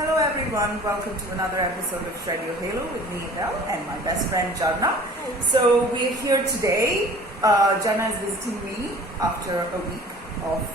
Hello everyone, welcome to another episode of Shred Your Halo with me, Edel, and my best friend Jharna. So we're here today. Jharna is visiting me after a week of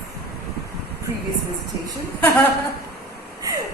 previous visitation.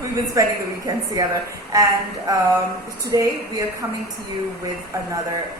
We've been spending the weekends together, and today we are coming to you with another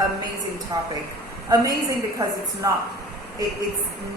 amazing topic. Amazing because it's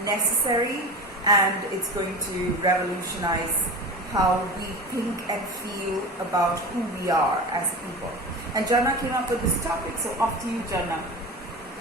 necessary, and it's going to revolutionize how we think and feel about who we are as people. And Jharna came up with this topic, so off to you, Jharna.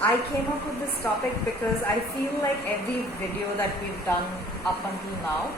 I came up with this topic because I feel like every video that we've done up until now,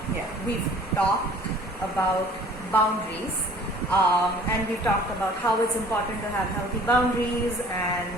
we've talked about boundaries, and we've talked about how it's important to have healthy boundaries and,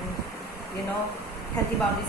healthy boundaries.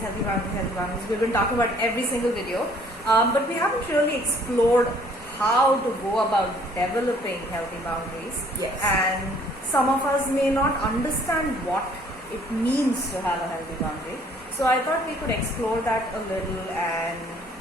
We've been talking about every single video, but we haven't really explored how to go about developing healthy boundaries. Yes. And some of us may not understand what it means to have a healthy boundary. So I thought we could explore that a little, and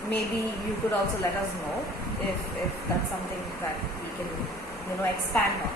maybe you could also let us know if that's something that we can, expand on.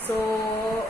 So,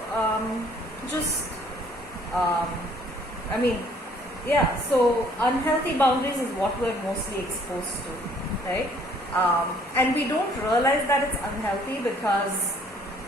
so unhealthy boundaries is what we're mostly exposed to, right? And we don't realize that it's unhealthy because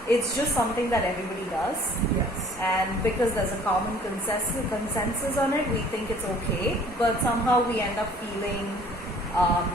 it's just something that everybody does. Yes. And because there's a common consensus on it, we think it's okay. But somehow we end up feeling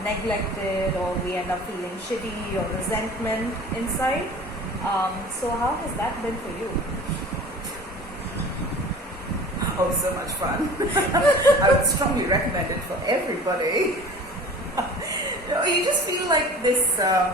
neglected, or we end up feeling shitty or resentment inside. So how has that been for you? Oh, so much fun. I would strongly recommend it for everybody. You just feel like this, I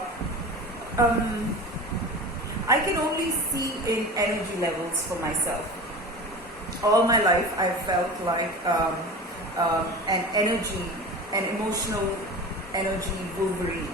can only see in energy levels for myself. All my life I felt like an emotional energy Wolverine.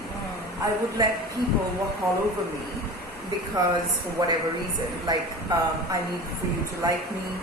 I would let people walk all over me because for whatever reason, I need for you to like me,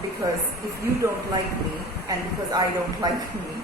because if you don't like me and because I don't like me,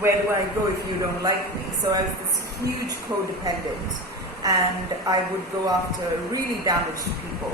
where do I go if you don't like me? So I was this huge codependent, and I would go after really damaged people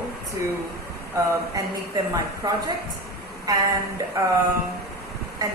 and make them my project, and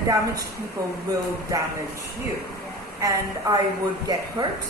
damaged people will damage you, and I would get hurt,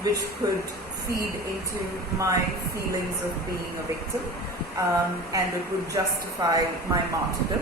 which could feed into my feelings of being a victim, and it would justify my martyrdom.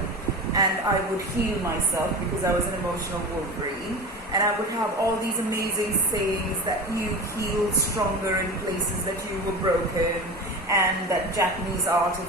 And I would heal myself because I was an emotional Wolverine, and I would have all these amazing sayings that you heal stronger in places that you were broken, and that Japanese art of,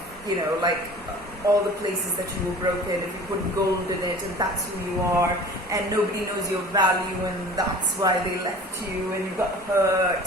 all the places that you were broken, if you put gold in it, and that's who you are, and nobody knows your value, and that's why they left you, and you got hurt.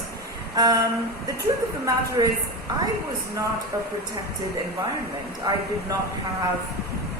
The truth of the matter is, I was not a protected environment. I did not have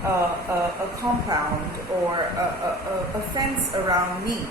a compound or a fence around me.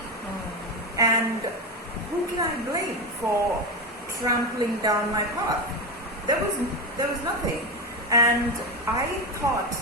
And who can I blame for trampling down my path? There was nothing. And I thought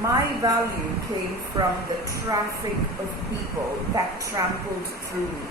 my value came from the traffic of people that trampled through me.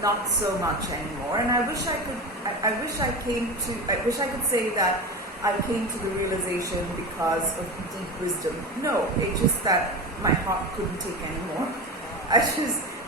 Not so much anymore. And I wish I could say that I came to the realization because of deep wisdom. No, it's just that my heart couldn't take anymore.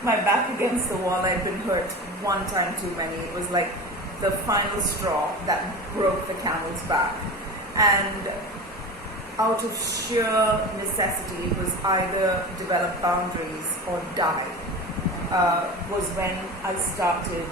My back against the wall, I'd been hurt one time too many. It was like the final straw that broke the camel's back. And out of sheer necessity, it was either develop boundaries or die, was when I started,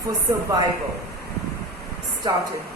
for survival,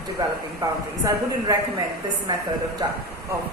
developing boundaries. I wouldn't recommend this method of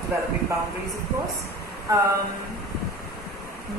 developing boundaries, of course.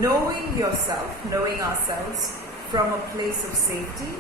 Knowing yourself, knowing ourselves from a place of safety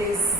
is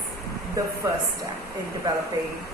the first step in developing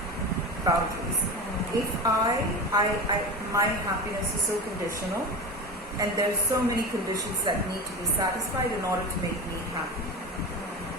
boundaries. If my happiness is so conditional, and there's so many conditions that need to be satisfied in order to make me happy.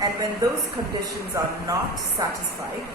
And when those conditions are not satisfied,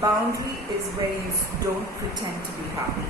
boundary is where you don't pretend to be happy.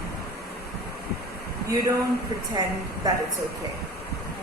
You don't pretend that it's okay.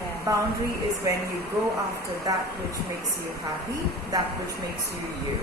Yeah. Boundary is when you go after that which makes you happy, that which makes you you,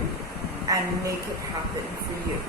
and make it happen for you.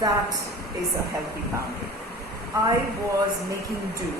That is a healthy boundary. I was making do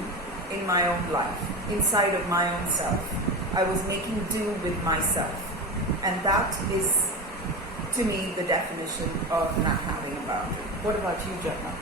in my own life, inside of my own self. I was making do with myself. And that is, to me, the definition of not having a boundary. What about you, Jharna?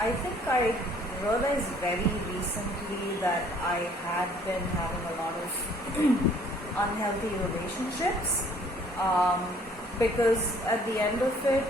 I think I realized very recently that I had been having a lot of unhealthy relationships, because at the end of it,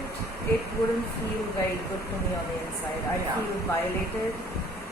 it wouldn't feel very good to me on the inside. I'd feel violated,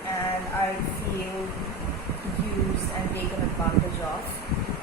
and I'd feel used and taken advantage of.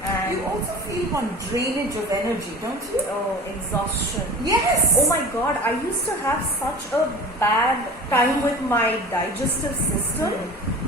And you also feel one drainage of energy, don't you? Oh, exhaustion. Yes! Oh my god, I used to have such a bad time with my digestive system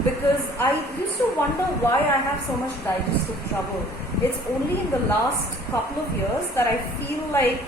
because I used to wonder why I have so much digestive trouble. It's only in the last couple of years that I feel like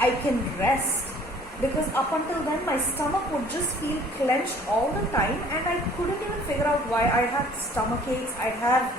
I can rest, because up until then my stomach would just feel clenched all the time and I couldn't even figure out why. I had stomach aches, I had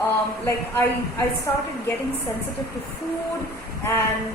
I started getting sensitive to food and,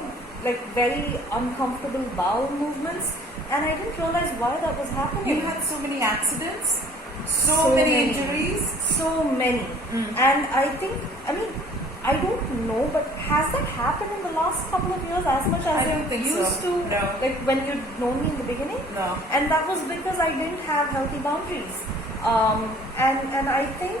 very uncomfortable bowel movements, and I didn't realize why that was happening. You had so many accidents, so many injuries. So many. And I don't know, but has that happened in the last couple of years as much as I don't think used so. to? No. Like when you'd known me in the beginning? No. And that was because I didn't have healthy boundaries. And I think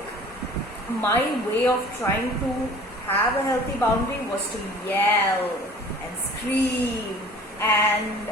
my way of trying to have a healthy boundary was to yell and scream and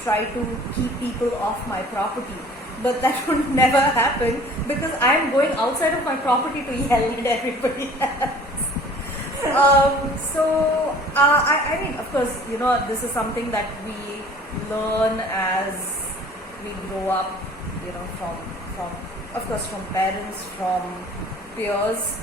try to keep people off my property. But that would never happen because I'm going outside of my property to yell at everybody else. Of course, this is something that we learn as we grow up, from parents, from peers,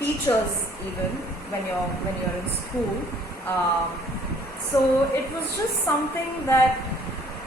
teachers, even when you're in school. So it was just something that,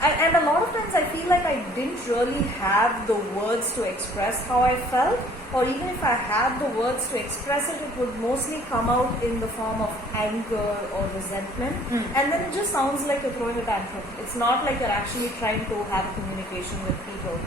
and a lot of times I feel like I didn't really have the words to express how I felt, or even if I had the words to express it, it would mostly come out in the form of anger or resentment, and then it just sounds like you're throwing a tantrum. It's not like you're actually trying to have a communication with people.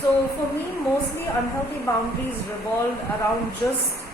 So for me, mostly unhealthy boundaries revolved around just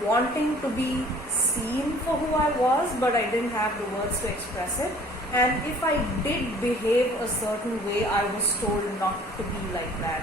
wanting to be seen for who I was, but I didn't have the words to express it. And if I did behave a certain way, I was told not to be like that,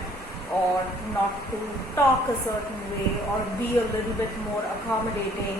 or not to talk a certain way, or be a little bit more accommodating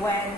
when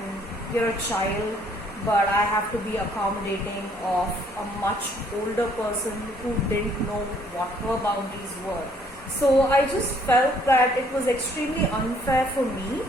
you're a child, but I have to be accommodating of a much older person who didn't know what her boundaries were. So I just felt that it was extremely unfair for me.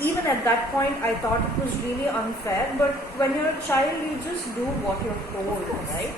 Even at that point, I thought it was really unfair, but when you're a child, you just do what you're told, right?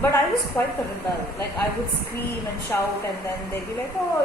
But I was quite the rebel. Like, I would scream and shout, and then they'd be like, oh,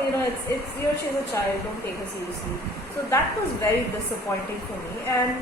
she's a child, don't take her seriously. So that was very disappointing for me. And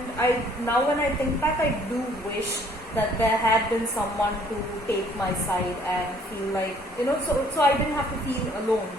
now when I think back, I do wish that there had been someone to take my side and feel like, so I didn't have to feel alone.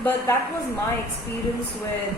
But that was my experience with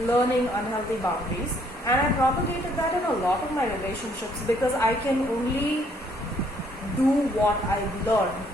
learning unhealthy boundaries. And I propagated that in a lot of my relationships because I can only do what I've learned,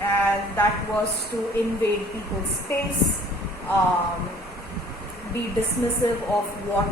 and that was to invade people's space, be dismissive of what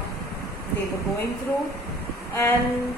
they were going through. And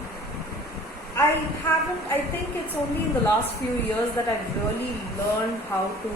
I think it's only in the last few years that I've really learned how to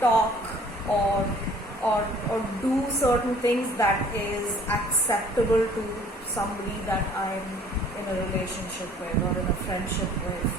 talk or do certain things that is acceptable to somebody that I'm in a relationship with or in a friendship with.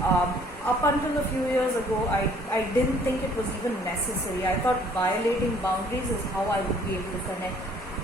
Up until a few years ago, I didn't think it was even necessary. I thought violating boundaries is how I would be able to connect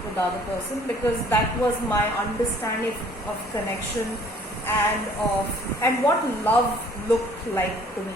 with the other person, because that was my understanding of connection and what love looked like to me.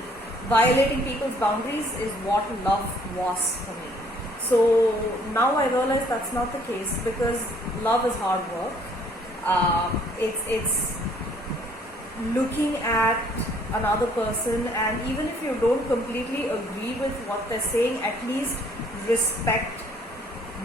Violating people's boundaries is what love was for me. So now I realize that's not the case, because love is hard work. It's looking at another person, and even if you don't completely agree with what they're saying, at least respect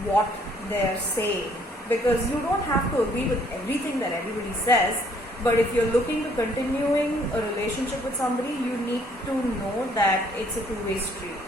what they're saying, because you don't have to agree with everything that everybody says. But if you're looking to continuing a relationship with somebody, you need to know that it's a two-way street.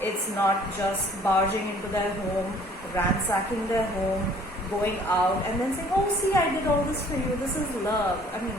It's not just barging into their home, ransacking their home, going out and then saying, oh, see, I did all this for you, this is love. I mean,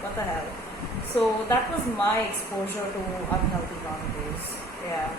what the hell? So that was my exposure to unhealthy boundaries. Yeah.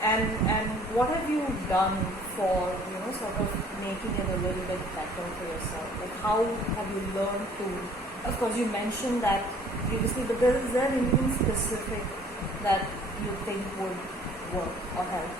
And what have you done for, sort of making it a little bit better for yourself? Like, how have you learned to, of course you mentioned that previously, but is there anything specific that you think would work or help?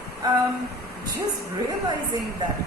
Just realizing that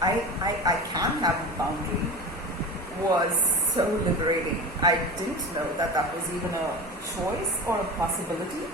I can have a boundary was so liberating. I didn't know that was even a choice or a possibility.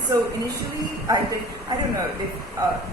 So initially I don't know if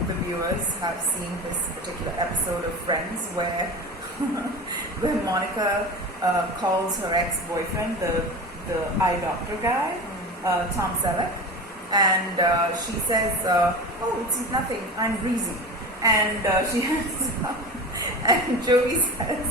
the viewers have seen this particular episode of Friends where where Monica calls her ex-boyfriend, the eye doctor guy, Tom Selleck, and she says, oh, it's nothing, I'm breezy. And she hangs up, and Joey says,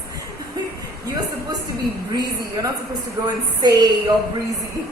you're supposed to be breezy, you're not supposed to go and say you're breezy.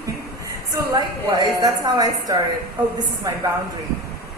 So likewise, that's how I started. Oh, this is my boundary.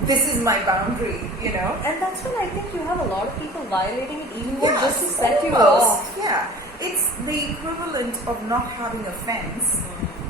This is my boundary, And that's when I think you have a lot of people violating it even more just to set almost. You off. Yeah, it's the equivalent of not having a fence,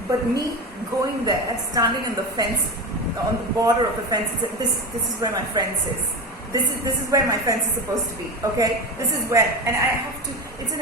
but me going there, standing on the fence, on the border of the fence, and saying, this is where my fence is. This is where my fence is supposed to be, okay? This is where, and I have to, it's an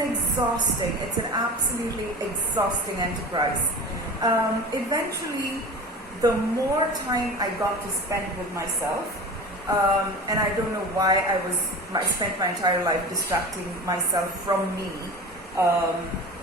absolutely exhausting enterprise. Eventually, the more time I got to spend with myself, and I don't know why I spent my entire life distracting myself from me,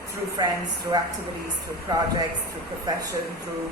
through friends, through activities, through projects, through profession, through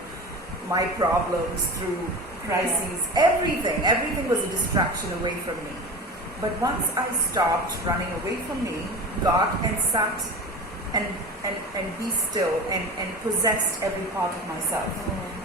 my problems, through crises, everything was a distraction away from me. But once I stopped running away from me, got and sat and be still and possessed every part of myself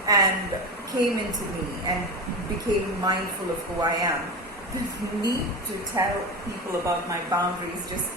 and came into me and became mindful of who I am, the need to tell people about my boundaries just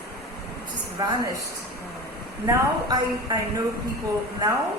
vanished. Now I know people. Now,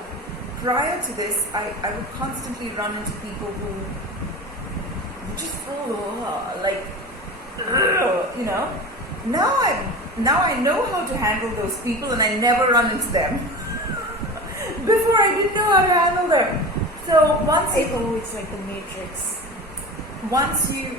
prior to this, I would constantly run into people who just Now I know how to handle those people, and I never run into them. Before I didn't know how to handle them. So once it's like the Matrix. Once you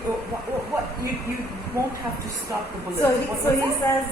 won't have to stop the bullet. So he says,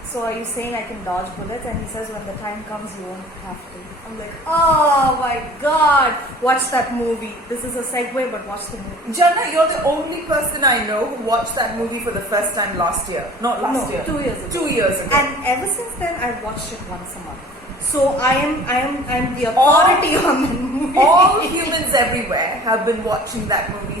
so are you saying I can dodge bullets? And he says, when the time comes, you won't have to. I'm like, oh my God, watch that movie. This is a segue, but watch the movie. Jharna, you're the only person I know who watched that movie for the first time last year. Not last year. 2 years ago. 2 years ago. And ever since then, I've watched it once a month. So I am the authority on the movie. All humans everywhere have been watching that movie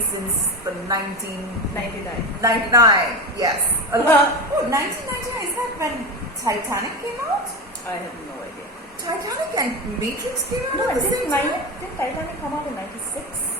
since the 1999. 99, yes. 1999, is that when Titanic came out? I have no idea. Titanic and Matrix came out No, at the same time? Did Titanic come out in 96?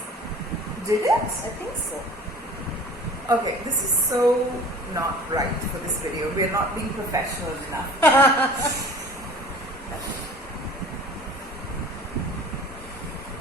Did it? I think so. Okay, this is so not right for this video. We are not being professional enough.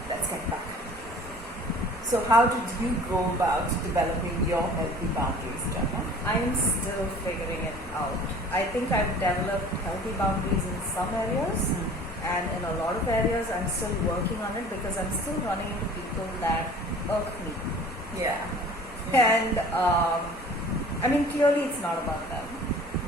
Let's get back. So how did you go about developing your healthy boundaries, Jharna? I'm still figuring it out. I think I've developed healthy boundaries in some areas, and in a lot of areas I'm still working on it because I'm still running into people that irk me. Yeah. And I mean, clearly it's not about them.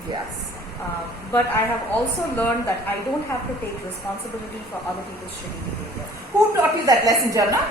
Yes. But I have also learned that I don't have to take responsibility for other people's shitty behavior. Who taught you that lesson, Jharna?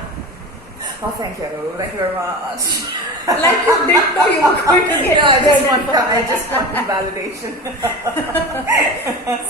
Oh, thank you. Thank you very much. Like you didn't know you were going to get I just want validation.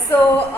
So,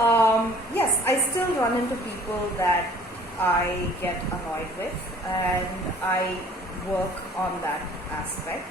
yes, I still run into people that I get annoyed with, and I work on that aspect.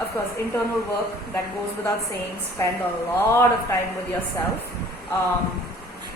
Of course, internal work, that goes without saying. Spend a lot of time with yourself.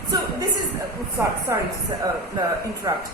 So this is sorry to interrupt.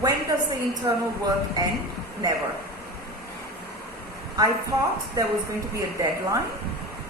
When does the internal work end? Never. I thought there was going to be a deadline,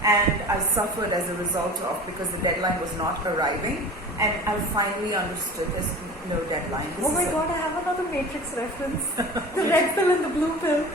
and I suffered as a result of, because the deadline was not arriving, and I finally understood there's no deadline. Oh my god, I have another Matrix reference. The red pill and the blue pill.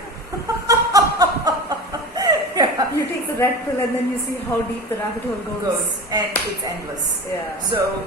Yeah. You take the red pill and then you see how deep the rabbit hole goes. And it's endless. Yeah. So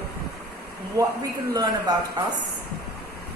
what we can learn about us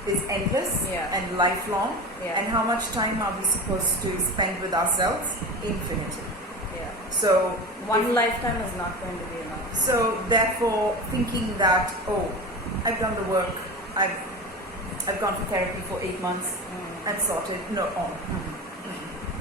is endless and lifelong. Yeah. And how much time are we supposed to spend with ourselves? Infinity. Yeah. So one lifetime is not going to be enough. So therefore, thinking that, oh, I've done the work, I've gone for therapy for 8 months and sorted. No,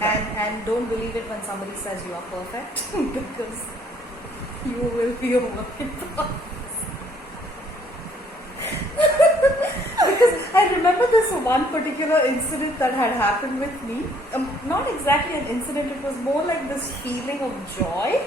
And don't believe it when somebody says you are perfect, because you will be a work in progress. Because I remember this one particular incident that had happened with me. Not exactly an incident, it was more like this feeling of joy.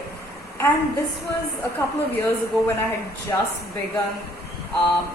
And this was a couple of years ago when I had just begun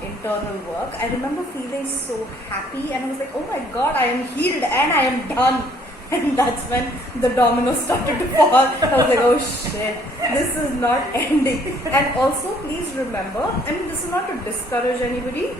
internal work. I remember feeling so happy, and I was like, oh my god, I am healed and I am done. And that's when the dominoes started to fall. I was like, oh shit, this is not ending. And also, please remember, I mean, this is not to discourage anybody.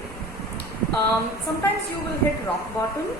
Sometimes you will hit rock bottom,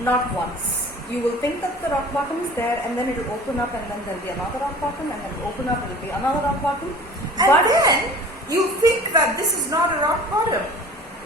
not once. You will think that the rock bottom is there, and then it will open up, and then there will be another rock bottom, and then it will open up, and there will be another rock bottom. And then you think that this is not a rock bottom,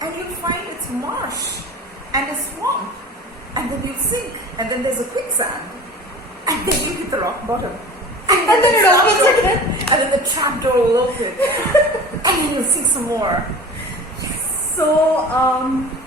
and you find it's marsh and a swamp. And then you sink, and then there's a quicksand, and then you hit the rock bottom, and then it opens again, and then the trap door will open, and then you'll sink some more. So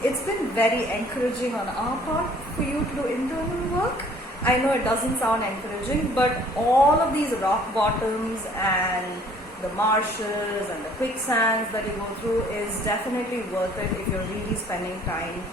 it's been very encouraging on our part for you to do internal work. I know it doesn't sound encouraging, but all of these rock bottoms and the marshes and the quicksands that you go through is definitely worth it if you're really spending time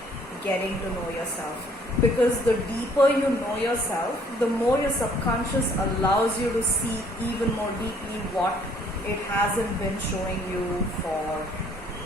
getting to know yourself. Because the deeper you know yourself, the more your subconscious allows you to see even more deeply what it hasn't been showing you for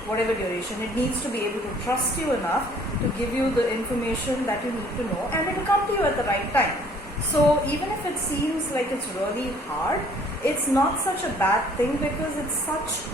whatever duration. It needs to be able to trust you enough to give you the information that you need to know, and it will come to you at the right time. So even if it seems like it's really hard, it's not such a bad thing, because it's such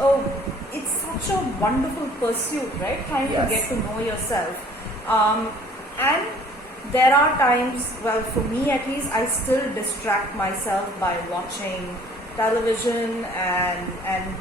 a wonderful pursuit, right? Trying to get to know yourself. And there are times, well, for me at least, I still distract myself by watching television and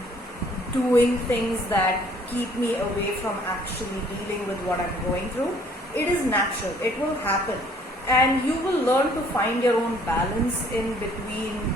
doing things that keep me away from actually dealing with what I'm going through. It is natural. It will happen. And you will learn to find your own balance in between,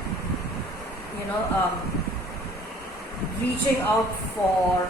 reaching out for,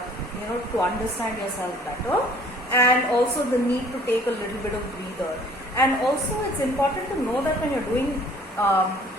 to understand yourself better, and also the need to take a little bit of breather. And also, it's important to know that when you're doing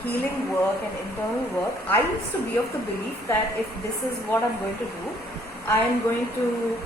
healing work and internal work, I used to be of the belief that if this is what I'm going to do, I am going to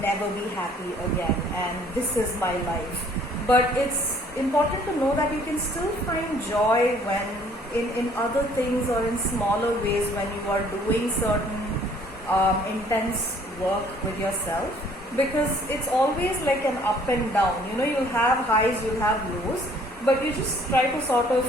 never be happy again, and this is my life. But it's important to know that you can still find joy when in other things, or in smaller ways, when you are doing certain intense work with yourself. Because it's always like an up and down. You'll have highs, you'll have lows, but you just try to sort of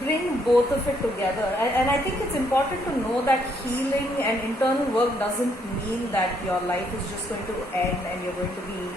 bring both of it together. And I think it's important to know that healing and internal work doesn't mean that your life is just going to end and you're going to be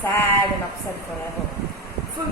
sad and upset forever. For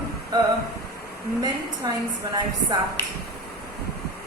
many times when I've sat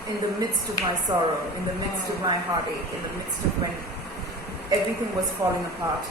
in the midst of my sorrow, in the midst of my heartache, in the midst of when everything was falling apart,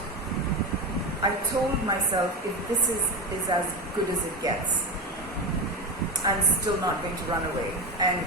I told myself, if this is as good as it gets, I'm still not going to run away. And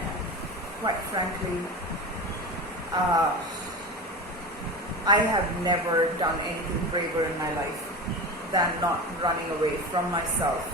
quite frankly, I have never done anything braver in my life than not running away from myself,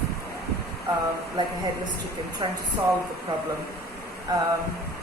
like a headless chicken, trying to solve the problem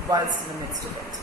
whilst in the midst of it,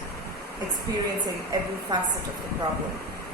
experiencing every facet of the problem,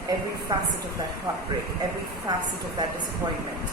every facet of that heartbreak, every facet of that disappointment.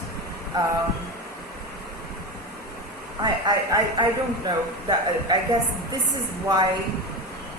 I don't know. I guess this is why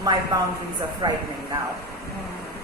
my boundaries are frightening now.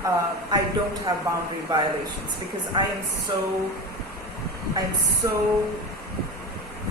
I don't have boundary violations because I'm so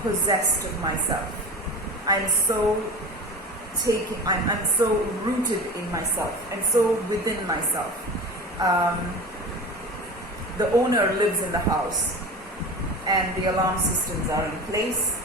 possessed of myself. I'm so rooted in myself and so within myself. The owner lives in the house and the alarm systems are in place.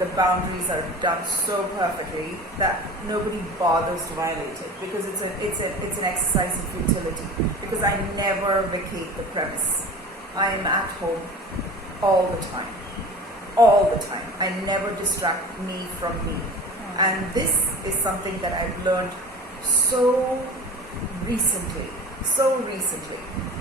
The boundaries are done so perfectly that nobody bothers to violate it because it's an exercise in futility. Because I never vacate the premise. I am at home all the time. All the time. I never distract me from me. And this is something that I've learned so recently.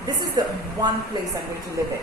This is the one place I'm going to live in.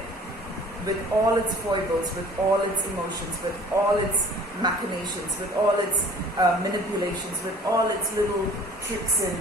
With all its foibles, with all its emotions, with all its machinations, with all its manipulations, with all its little tricks and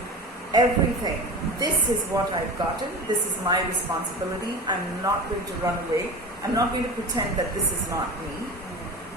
everything. This is what I've gotten. This is my responsibility. I'm not going to run away. I'm not going to pretend that this is not me.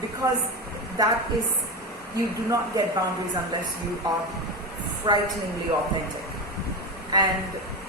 Because that is, you do not get boundaries unless you are frighteningly authentic. And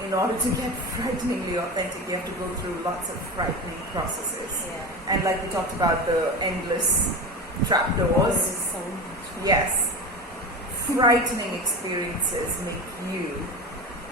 in order to get frighteningly authentic, you have to go through lots of frightening processes. Yeah. And like we talked about the endless trapdoors. So Yes. Frightening experiences make you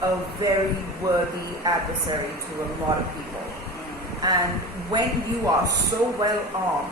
a very worthy adversary to a lot of people. And when you are so well armed,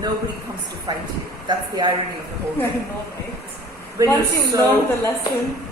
nobody comes to fight you. That's the irony of the whole thing. no, right? When Once you're you've so- learned the lesson,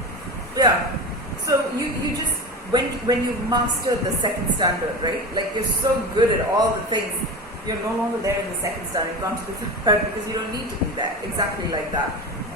Yeah. So you just when you mastered the second standard, right? Like you're so good at all the things, you're no longer there in the second standard. You've gone to the third because you don't need to be there. Exactly like that.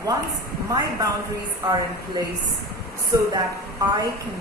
Once my boundaries are in place, so that I can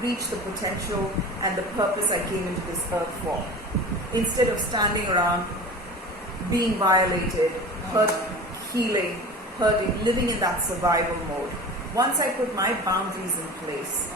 reach the potential and the purpose I came into this earth for, instead of standing around being violated, hurt, healing, hurting, living in that survival mode. Once I put my boundaries in place,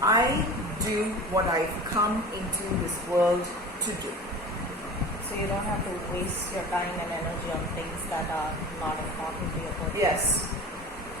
I do what I've come into this world to do. so you don't have to waste your time and energy on things that are not important to your purpose. Yes.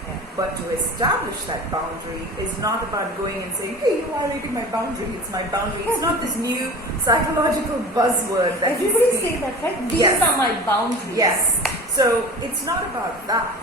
Yeah. But to establish that boundary is not about going and saying, hey, you violated my boundary, it's my boundary. It's not this new psychological buzzword that you Everybody see. say that, right? These Yes. are my boundaries. Yes. So it's not about that,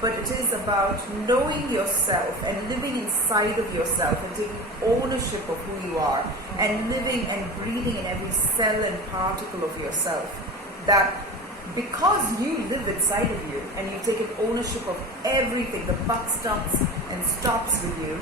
but it is about knowing yourself and living inside of yourself and taking ownership of who you are and living and breathing in every cell and particle of yourself. That because you live inside of you and you've taken ownership of everything, the buck stops and stops with you,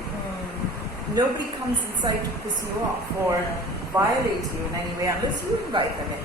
nobody comes inside to piss you off or violate you in any way unless you invite them in.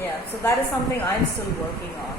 Yeah, so that is something I'm still working on.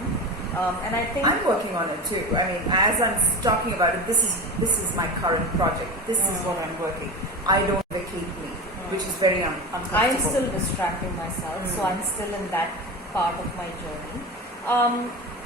And I think I'm working on it too. I mean, as I'm talking about it, this is my current project. This is what I'm working. I don't vacate me, which is very uncomfortable. I'm still distracting myself, so I'm still in that part of my journey.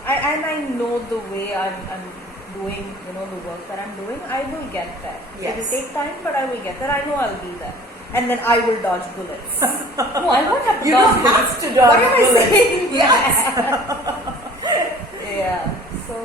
I know the way I'm doing, the work that I'm doing, I will get there. Yes. It will take time, but I will get there. I know I'll be there. And then I will dodge bullets. No, I won't have to You dodge don't bullets. have to dodge What am I bullets. saying? Yes. Yeah. So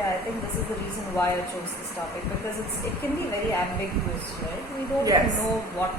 I think this is the reason why I chose this topic, because it can be very ambiguous, right? We don't Yes. know what,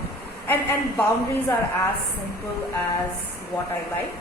and boundaries are as simple as what I like,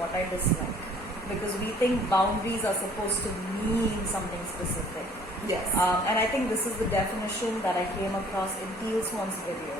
what I dislike, because we think boundaries are supposed to mean something specific. Yes. And I think this is the definition that I came across in Teal Swan's video.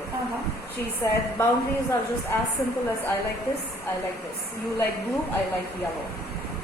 She said boundaries are just as simple as I like this, I like this. You like blue, I like yellow.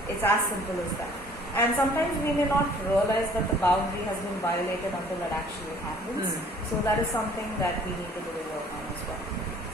It's as simple as that. And sometimes we may not realize that the boundary has been violated until it actually happens. So that is something that we need to really work on as well.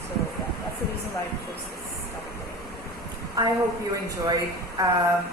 So that's the reason why I chose this topic today. I hope you enjoyed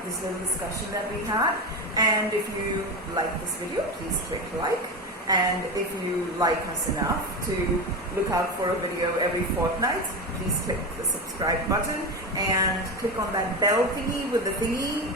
this little discussion that we had. And if you like this video, please click like. And if you like us enough to look out for a video every fortnight, please click the subscribe button and click on that bell thingy with the thingy.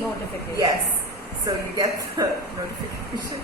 Notification. Yes, so you get the notification.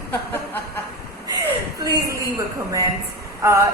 Please leave a comment.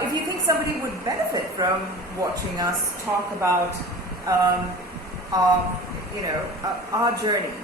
If you think somebody would benefit from watching us talk about our journey,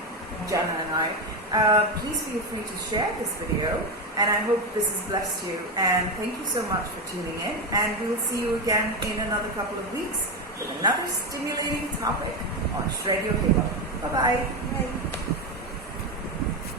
Jharna and I, please feel free to share this video And I hope this has blessed you. And thank you so much for tuning in. And we'll see you again in another couple of weeks with another stimulating topic on Shred Your Halo. Bye-bye.